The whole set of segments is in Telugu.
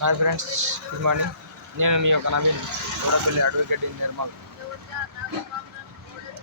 Hi friends, good morning. నేను మీ యొక్క Naveen Godapalli advocate in Nirmal,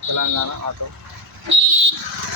Telangana auto.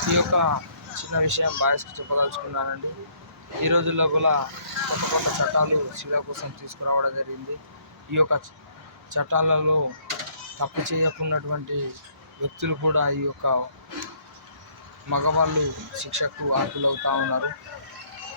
ఈ యొక్క చిన్న విషయం బాయ్స్కి చెప్పదలుచుకున్నానండి. ఈ రోజు లోపల కొత్త చట్టాలు శిలా కోసం తీసుకురావడం జరిగింది. ఈ యొక్క చట్టాలలో తప్పు చేయకున్నటువంటి వ్యక్తులు కూడా ఈ యొక్క మగవాళ్ళు శిక్షకు అర్హులవుతూ ఉన్నారు.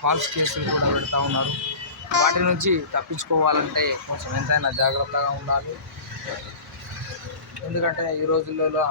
ఫాల్స్ కేసులు కూడా పెడతా ఉన్నారు. వాటి నుంచి తప్పించుకోవాలంటే కొంచెం ఎంతైనా జాగ్రత్తగా ఉండాలి. ఎందుకంటే ఈ రోజులలో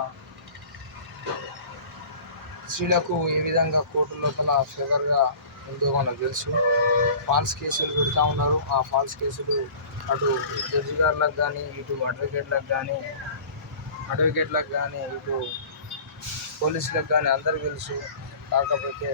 స్త్రీలకు ఏ విధంగా కోర్టు లోపల ఫేవర్గా ఉందో మనకు తెలుసు. ఫాల్స్ కేసులు పెడతా ఉన్నారు. ఆ ఫాల్స్ కేసులు అటు జడ్జి గారులకు కానీ, ఇటు అడ్వకేట్లకు కానీ, ఇటు పోలీసులకు కానీ అందరికీ తెలుసు. కాకపోతే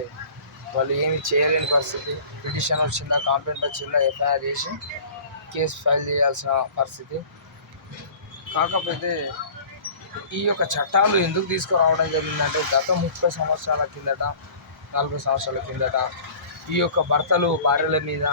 వాళ్ళు ఏమి చేయలేని పరిస్థితి. పిటిషన్ వచ్చిందా, కంప్లైంట్ వచ్చిందా, ఎఫ్ఐఆర్ చేసి కేసు ఫైల్ చేయాల్సిన పరిస్థితి. కాకపోతే ఈ యొక్క చట్టాలు ఎందుకు తీసుకురావడం జరిగిందంటే గత 30 సంవత్సరాల కిందట, 40 సంవత్సరాల కిందట ఈ యొక్క భర్తలు భార్యల మీద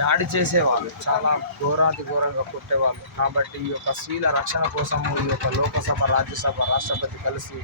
దాడి చేసేవాళ్ళు, చాలా ఘోరంగా కొట్టేవాళ్ళు. కాబట్టి ఈ యొక్క స్త్రీల రక్షణ కోసము ఈ యొక్క లోకసభ, రాజ్యసభ, రాష్ట్రపతి కలిసి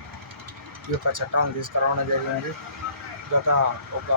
ఈ యొక్క చట్టాన్ని తీసుకురావడం జరిగింది. గత ఒక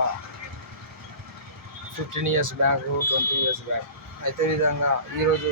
15 years బ్యాక్, 20 years బ్యాక్. అయితే విధంగా ఈరోజు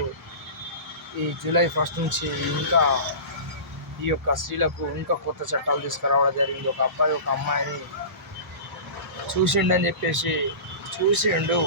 ఈ జూలై 1 నుంచి ఇంకా ఈ యొక్క స్త్రీలకు ఇంకా కొత్త చట్టాలు తీసుకురావడం జరిగింది. ఒక అబ్బాయి ఒక అమ్మాయిని చూసిండు,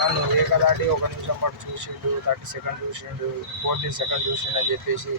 నన్ను ఏకదాటి 1 నిమిషం పాటు చూసిండు, 30 seconds చూసిండు, 14 seconds చూసిండు అని చెప్పేసి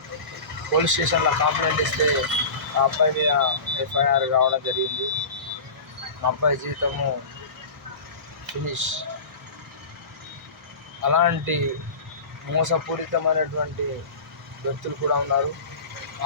పోలీస్ స్టేషన్లో కంప్లైంట్ ఇస్తే ఆ అబ్బాయి మీద ఎఫ్ఐఆర్ కావడం జరిగింది. మా అబ్బాయి జీవితము ఫినిష్. అలాంటి మోసపూరితమైనటువంటి వ్యక్తులు కూడా ఉన్నారు.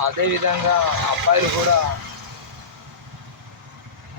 అదేవిధంగా అబ్బాయిలు కూడా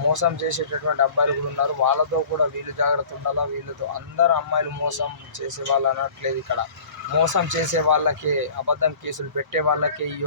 మోసం చేసేటటువంటి అబ్బాయిలు కూడా ఉన్నారు. వాళ్ళతో కూడా వీళ్ళు జాగ్రత్త ఉండాలా. వీళ్ళతో అందరు అమ్మాయిలు మోసం చేసే వాళ్ళు అనట్లేదు. ఇక్కడ మోసం చేసే వాళ్ళకే, అబద్ధం కేసులు పెట్టే వాళ్ళకే ఈ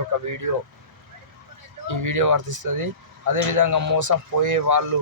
వీడియో వర్తిస్తుంది. అదేవిధంగా మోసం పోయే వాళ్ళు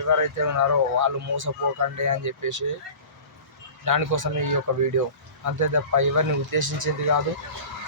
ఎవరైతే ఉన్నారో వాళ్ళు మోసపోకండి అని చెప్పేసి దానికోసమే ఈ యొక్క వీడియో. అంతే తప్ప ఎవరిని ఉద్దేశించేది కాదు.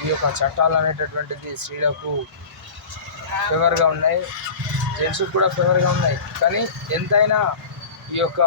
ఈ యొక్క చట్టాలు అనేటటువంటిది స్త్రీలకు ఫేవర్గా ఉన్నాయి, జెంట్స్కి కూడా ఫేవర్గా ఉన్నాయి. కానీ ఎంతైనా ఈ యొక్క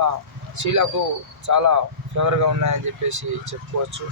స్త్రీలకు చాలా ఫేవర్గా ఉన్నాయని చెప్పేసి చెప్పుకోవచ్చు.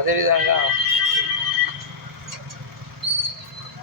అదేవిధంగా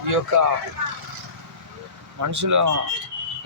ఈ యొక్క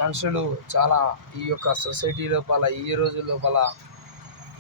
మనుషులు చాలా ఈ యొక్క సొసైటీ లోపల ఈ రోజు లోపల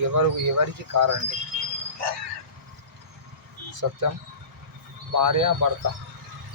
ఎవరికి కారండి. సత్యం, భార్య భర్త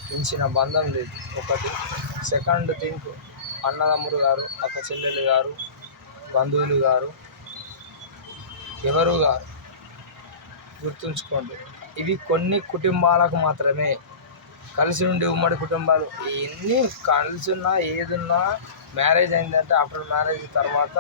మించిన బంధం లేదు. ఒకటి. సెకండ్ థింగ్, అన్నదమ్ములు గారు, అక్క చెల్లెలు గారు, బంధువులు గారు, ఎవరు గారు గుర్తుంచుకోండి. ఇవి కొన్ని కుటుంబాలకు మాత్రమే. కలిసి ఉండి ఉమ్మడి కుటుంబాలు ఎన్ని కలిసి ఉన్నా ఏదున్నా మ్యారేజ్ అయిందంటే ఆఫ్టర్ మ్యారేజ్ తర్వాత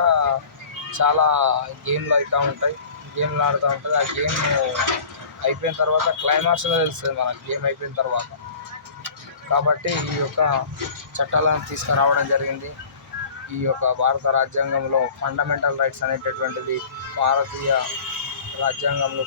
చాలా గేమ్లు ఆడుతూ ఉంటుంది. ఆ గేమ్ అయిపోయిన తర్వాత క్లైమాక్స్లో తెలుస్తుంది మనకు, గేమ్ అయిపోయిన తర్వాత. కాబట్టి ఈ యొక్క చట్టాలను తీసుకురావడం జరిగింది. ఈ యొక్క భారత రాజ్యాంగంలో ఫండమెంటల్ రైట్స్ అనేటటువంటిది, భారత రాజ్యాంగంలో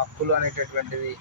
హక్కులు అనేటటువంటిది,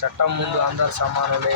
చట్టం ముందు అందరు సమానులే,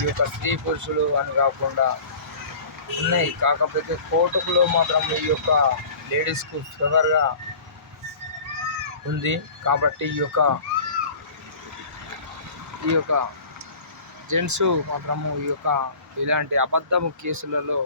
ఈ యొక్క స్త్రీ పురుషులు అని కాకుండా ఉన్నాయి. కాకపోతే కోర్టులో మాత్రం ఈ యొక్క లేడీస్కు ఫేవర్గా ఉంది. కాబట్టి ఈ యొక్క జెంట్స్ మాత్రము ఇలాంటి అబద్ధం కేసులలో,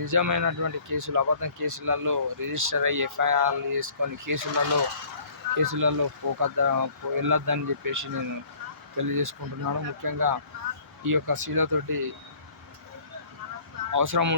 నిజమైనటువంటి అబద్ధం కేసులలో రిజిస్టర్ అయ్యి ఎఫ్ఐఆర్లు చేసుకొని కేసులలో వెళ్ళొద్దని చెప్పేసి నేను తెలియజేసుకుంటున్నాను. ముఖ్యంగా ఈ యొక్క స్త్రీలతోటి అవసరం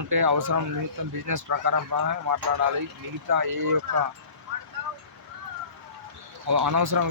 నిమిత్తం బిజినెస్ ప్రకారం మాట్లాడాలి. మిగతా ఏ యొక్క అనవసరం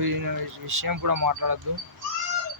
విషయం కూడా మాట్లాడద్దు.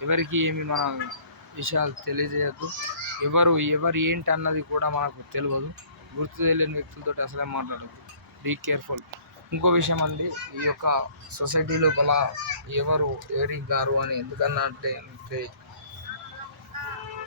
ఎవరికి ఏమి మనం విషయాలు తెలియజేయద్దు. ఎవరు ఏంటి అన్నది కూడా మనకు తెలియదు. గుర్తు తెలియని వ్యక్తులతో అసలే మాట్లాడద్దు. Be careful. ఇంకో విషయం అండి, ఈ యొక్క సొసైటీ లోపల ఎవరు ఏడికి గారు అని ఎందుకన్నా అంటే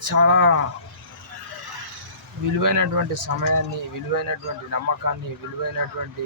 చాలా విలువైనటువంటి సమయాన్ని, విలువైనటువంటి నమ్మకాన్ని, విలువైనటువంటి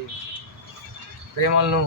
ప్రేమలను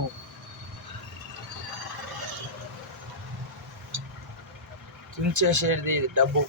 కించేసేది డబ్బు.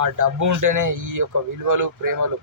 ఆ డబ్బు ఉంటేనే ఈ యొక్క విలువలు, ప్రేమలు.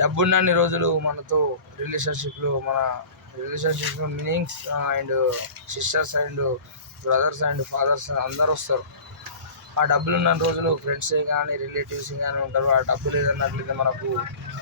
డబ్బున్నన్ని రోజులు మనతో మన రిలేషన్షిప్లో meanings and sisters and brothers and fathers అందరూ వస్తారు. ఆ డబ్బులు ఉన్న రోజులు ఫ్రెండ్సే కానీ రిలేటివ్స్ కానీ ఉంటారు. ఆ డబ్బు లేదన్నట్లయితే మనకు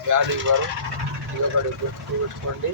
వాల్యూ ఇవ్వరు. ఇది ఒకటి గుర్తుపెట్టుకోండి.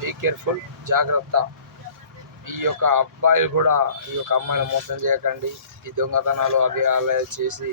బీ కేర్ఫుల్, జాగ్రత్త. ఈ యొక్క అబ్బాయిలు కూడా ఈ యొక్క అమ్మాయిని మోసం చేయకండి. ఈ దొంగతనాలు అవి అలా చేసి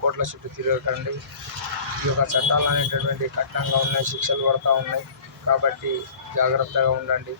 కోట్ల చుట్టూ తిరగకండి. ఈ యొక్క చట్టాలు అనేటటువంటి కఠినంగా ఉన్నాయి, శిక్షలు పడుతూ ఉన్నాయి. కాబట్టి జాగ్రత్తగా ఉండండి.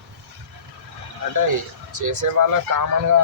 అంటే చేసే వాళ్ళ కామన్గా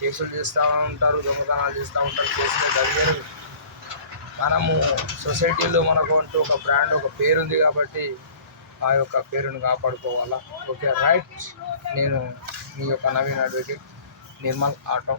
కేసులు చేస్తూ ఉంటారు, దొంగతనాలు చేస్తూ ఉంటారు. కేసులు దగ్గర మనము సొసైటీలో మనకు అంటూ ఒక బ్రాండ్, ఒక పేరుంది కాబట్టి ఆ యొక్క పేరును కాపాడుకోవాలా. Okay, right. నేను మీ యొక్క నవీన్ అడ్వకేట్, నిర్మల్ ఆటో.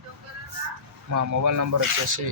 మా మొబైల్ నెంబర్ వచ్చేసి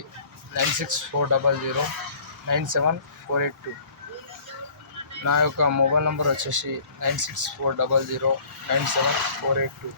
9640097482. నా యొక్క మొబైల్ నెంబర్ వచ్చేసి 9640097482.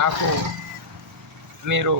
నాకు మీరు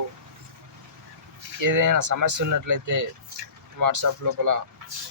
ఏదైనా సమస్య ఉన్నట్లయితే వాట్సాప్ లోపల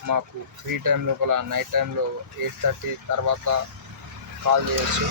మాకు ఫ్రీ టైం లోపల నైట్ టైంలో 8:30 తర్వాత కాల్ చేయొచ్చు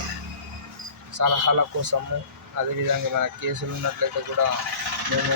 సలహాల కోసము. అదేవిధంగా మన కేసులు ఉన్నట్లయితే కూడా మేము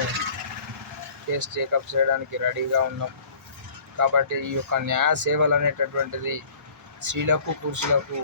కేసు టేకప్ చేయడానికి రెడీగా ఉన్నాం. కాబట్టి ఈ యొక్క న్యాయ సేవలు అనేటటువంటిది స్త్రీలకు, పురుషులకు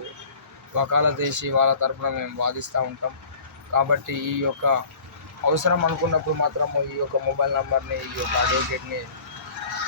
వకాలత్ చేసి వాళ్ళ తరపున మేము వాదిస్తూ ఉంటాం. కాబట్టి ఈ యొక్క అవసరం అనుకున్నప్పుడు మాత్రము ఈ యొక్క మొబైల్ నెంబర్ని, ఈ యొక్క అడ్వకేట్ని,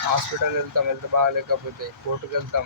హాస్పిటల్ వెళ్తాం, వెళ్తే బాగాలేకపోతే కోర్టుకు వెళ్తాం,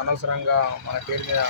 అనవసరంగా మన పేరు మీద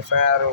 ఎఫ్ఐఆర్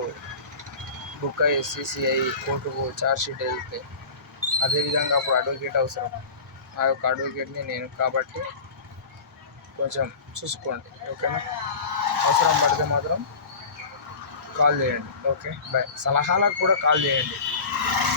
బుక్ అయ్యి సిసిఐ కోర్టుకు ఛార్జ్షీట్ వెళ్తే అదేవిధంగా అప్పుడు అడ్వకేట్ అవసరం. ఆ యొక్క అడ్వకేట్ని నేను. కాబట్టి కొంచెం చూసుకోండి, ఓకేనా. అవసరం పడితే మాత్రం కాల్ చేయండి. Okay, bye. సలహాలకు కూడా కాల్ చేయండి.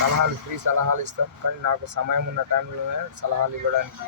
సలహాలు, ఫ్రీ సలహాలు ఇస్తాం. కానీ నాకు సమయం ఉన్న టైంలోనే సలహాలు ఇవ్వడానికి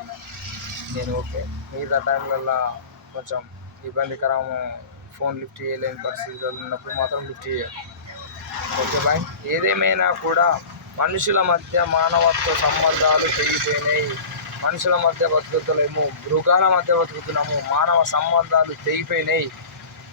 నేను ఓకే. మిగతా టైంలల్లో కొంచెం ఇబ్బందికరము, ఫోన్ లిఫ్ట్ చేయలేని పరిస్థితుల్లో ఉన్నప్పుడు మాత్రం లిఫ్ట్ చేయాలి. Okay, bye. ఏదేమైనా కూడా మనుషుల మధ్య మానవత్వ సంబంధాలు తెగిపోయినాయి. మనుషుల మధ్య బతుకుతలేము, మృగాల మధ్య బతుకుతున్నాము. మానవ సంబంధాలు తెగిపోయినాయి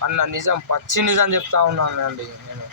అన్న నిజం, పచ్చి నిజం చెప్తా ఉన్నాను అండి నేను.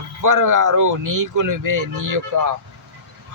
ఎవ్వరు గారు నీకు నువ్వే, నీ యొక్క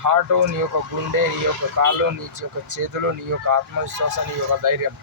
హార్ట్, నీ యొక్క గుండె, నీ యొక్క కాళ్ళు, నీ యొక్క చేతులు, నీ యొక్క ఆత్మవిశ్వాసం, నీ యొక్క ధైర్యం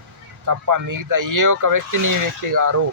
తప్ప మిగతా ఏ ఒక్క వ్యక్తి నీ వ్యక్తి గారు.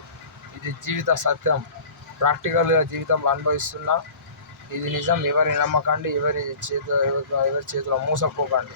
ఇది జీవిత సత్యం. ప్రాక్టికల్గా జీవితంలో అనుభవిస్తున్నా. ఇది నిజం. ఎవరిని నమ్మకండి, ఎవరి చేతిలో మోసపోకండి.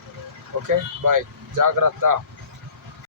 Okay, bye. జాగ్రత్త.